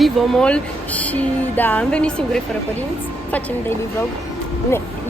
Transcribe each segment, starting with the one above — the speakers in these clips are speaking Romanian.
Vivo Mall și da, am venit singure fără părinți, facem daily vlog.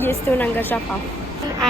Este un angajat pa.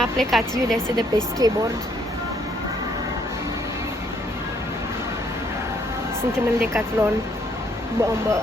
A plecat, Iulia este de pe skateboard. Suntem în Decathlon. Bombă!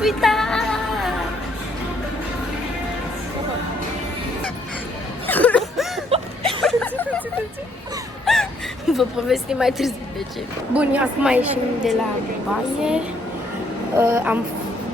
Uita! Vă povestim mai târziu de ce. Bun, eu acum ieșim de la baie. Am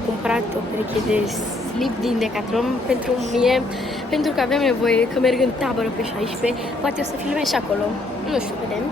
cumpărat o pereche de slip din Decathlon pentru mine, pentru că aveam nevoie, că merg în tabără pe 16, poate o să filmez și acolo. Nu știu, vedem.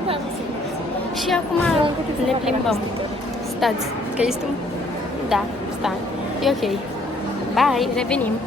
Și acum ne plimbăm. Stați, că este un... Da, stai. E ok. Bye, revenim.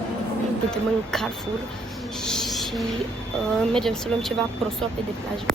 Suntem în Carrefour și mergem să luăm ceva prosoape de plajă.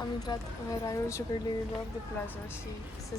Am intrat în raiul jucărilor de plajă și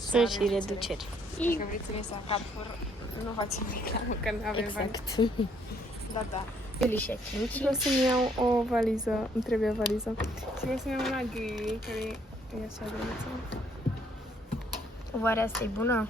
sunt și reduceri. Dacă vreți să ies la Carrefour, nu facem reclamă, că nu avem bani. Exact. Da. Felicia. Și vreau să-mi iau o valiză, îmi trebuie o valiză. Și vreau să-mi iau una gri, care e așa de miță. Oare asta e bună?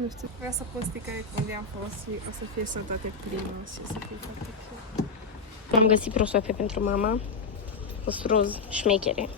Nu știu. Vreau să pun sticăre unde am fost și o să fie toate pline și să fie foarte cute. Am găsit prosoape pentru mama. O roz șmechere.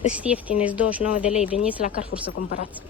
Sunt ieftine, 29 de lei. Veniți la Carrefour să cumpărați.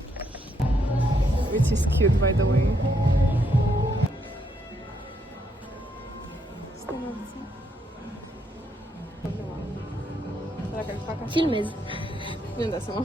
Which is cute, by the way. Filmez. Nu-mi dau seama.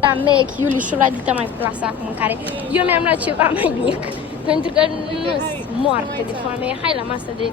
La Mac, Iuli și-o la dita mai plasă acum mâncare. Eu mi-am luat ceva mai mic, pentru că nu sunt moarte de foame. Hai la masă de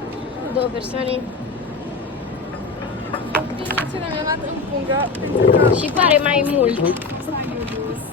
2 persoane. Mi-am luat în pungă, pentru că... Și pare mai mult. Stai, Iulius.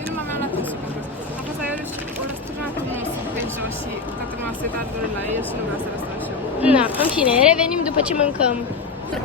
Eu nu mi-am luat un super jos. A fost la Iulius și o răsturnat un osul pe jos și toată lumea a setat la el și nu vreau să răsturnat și eu. Na, în fine, revenim după ce mâncăm.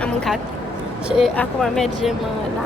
Am mâncat și acum mergem la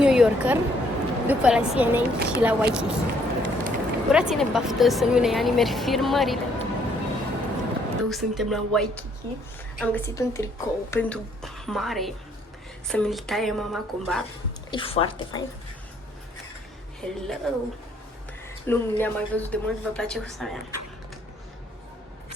New Yorker, după la CNA și la Waikiki. Urați-ne baftă să nu ne ia nimeni filmările. Eu suntem la Waikiki. Am găsit un tricou pentru mare să mi-l taie mama cumva. E foarte fain. Hello! Nu mi-am mai văzut de mult, vă place husa mea?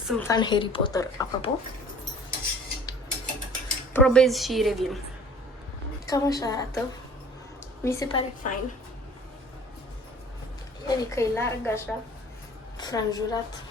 Sunt fan Harry Potter, apropo. Probez și revin. Cam așa arată. Mi se pare fain. Adică e larg așa, franjurat.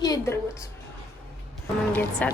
E drăguț. Am înghețat.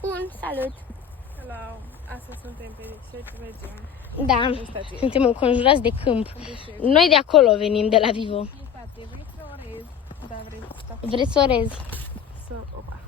Bun, salut! Hello. Astăzi suntem pe Deșert, mergem. Da, suntem înconjurați de câmp. Noi de acolo venim, de la Vivo. Vrei să orez? Da, vrei. Vreți orez? Să... Opa.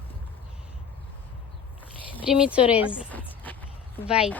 Primiți orez. Vai.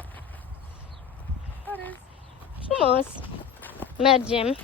Orez. Frumos. Mergem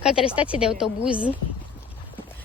către stație de autobuz.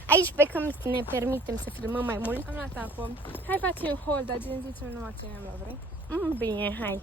Aici pe când ne permitem să filmăm mai mult. Am luat apă. Hai facem haul, dar gen zicem numai ce ne-am luat, vrei? Bine, hai.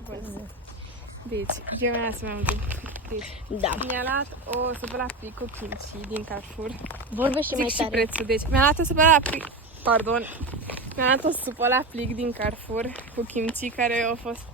Deci, eu mi-am luat să mai multe. Deci, Da. mi-a luat o supă la plic cu kimchi din Carrefour. Vorbește mai Zic și tare. prețul. Deci, mi-a luat o supă la plic. Pardon. Mi-a luat o supă la plic din Carrefour cu kimchi care a fost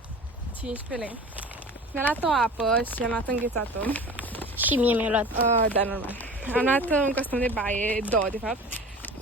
15 lei. Mi-a luat o apă și am luat înghețat-o. Și mie mi-a luat. Da, normal. Am luat un costum de baie, 2 de fapt.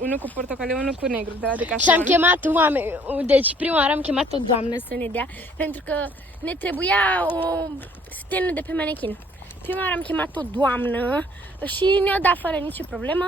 Unul cu portocaliu, unul cu negru, de la Decathlon. Și am chemat oameni. Deci prima oară am chemat o doamnă să ne dea, pentru că ne trebuia o stenă de pe manechin. Prima oară am chemat o doamnă și ne-a dat fără nicio problemă.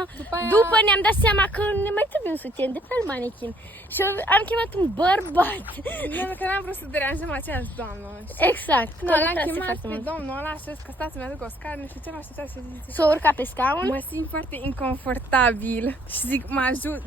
După ne-am dat seama că ne mai trebuie un sutien de pe manechin. Și am chemat un bărbat. Nu, că n-am vrut să deranjăm aceeași doamnă. Exact. Nu, l-am chemat pe domnul ăla și că stați să-mi aduc o scară și ce-am așteptat să zice. S-a urcat pe scaun. Mă simt foarte inconfortabil și zic,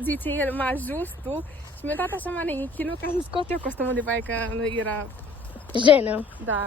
zice el, mă ajut tu și mi-a dat așa manechinul ca să scot eu costumul de baie, că nu era... Jenă. Da.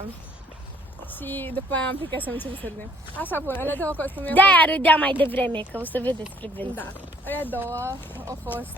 Și după aia am plecat să încep să râdem. Așa, bun, ele două costume. De-aia râdea mai devreme, că o să vedeți frecvența. Da. alea două au fost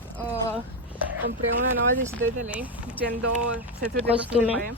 împreună 92 de lei, gen 2 seturi de Costume. de baie.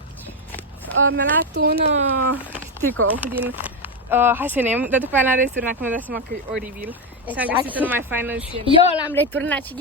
Mi-a luat un tricou din H&M, dar după aia l-am returnat, că mi-am dat seama că e oribil. Și am Exact. găsit unul mai fain în Shein. Eu l-am returnat și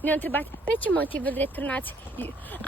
ne-au întrebat pe ce motiv îl returnați.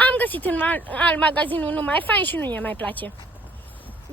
Am găsit în alt magazin unul mai fain și nu ne mai place.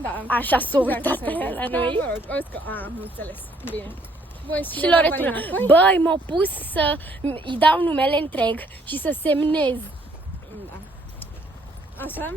Da. Așa s-a uitat Exact, aia la da, noi. mă rog, au zis că, am înțeles, bine. Voi Și l-au returnat. Băi, m-au pus să îi dau numele întreg și să semnez. Da. Așa.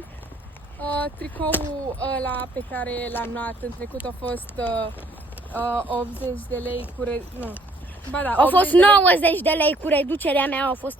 Tricoul ăla pe care l-am luat în trecut a fost 80 de lei cu nu. Ba da, Au 80 fost de lei. 90 de lei cu reducerea mea, au fost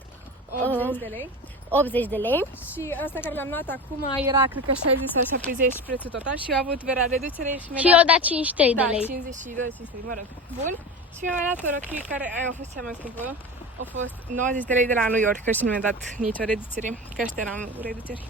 80 de lei. 80 de lei. Și asta care l-am luat acum era, cred că 60 sau 70 prețul total și eu am avut vera reducere și mi-a Și eu dat 53 de da, lei. 52, 53, mă rog. Bun. Și mi-a dat o rochie care aia a fost cea mai scumpă. A fost 90 de lei de la New York, că și nu mi-a dat nicio reducere, că ăștia n-am reduceri.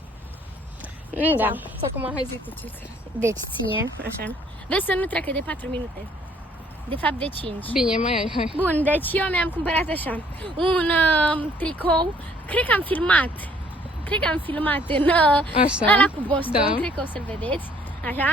Da. Sau acum hai zi tu ce ți Deci ție, așa. Vezi să nu treacă de 4 minute. De fapt de 5. Bine, mai ai, hai. Bun, deci eu mi-am cumpărat așa un tricou. Cred că am filmat în Așa. ăla cu Boston, Da. cred că o să-l vedeți. Așa.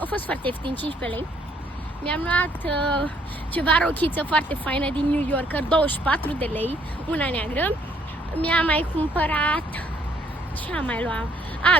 A fost foarte ieftin, 15 lei. Mi-am luat ceva rochiță foarte faină din New Yorker, 24 de lei, una neagră. Mi-am mai cumpărat, ce am mai luat?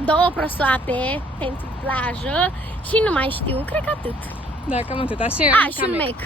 Două prosoape pentru plajă și nu mai știu, cred că atât. Da, cam atât. Așa Și un Mac.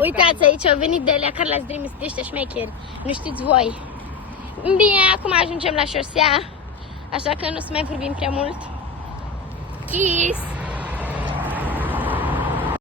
Uitați, aici au venit de la Carla's Dreams, de ăștia șmecheri. Nu știți voi. Bine, acum ajungem la șosea, așa că nu o să mai vorbim prea mult. Kiss!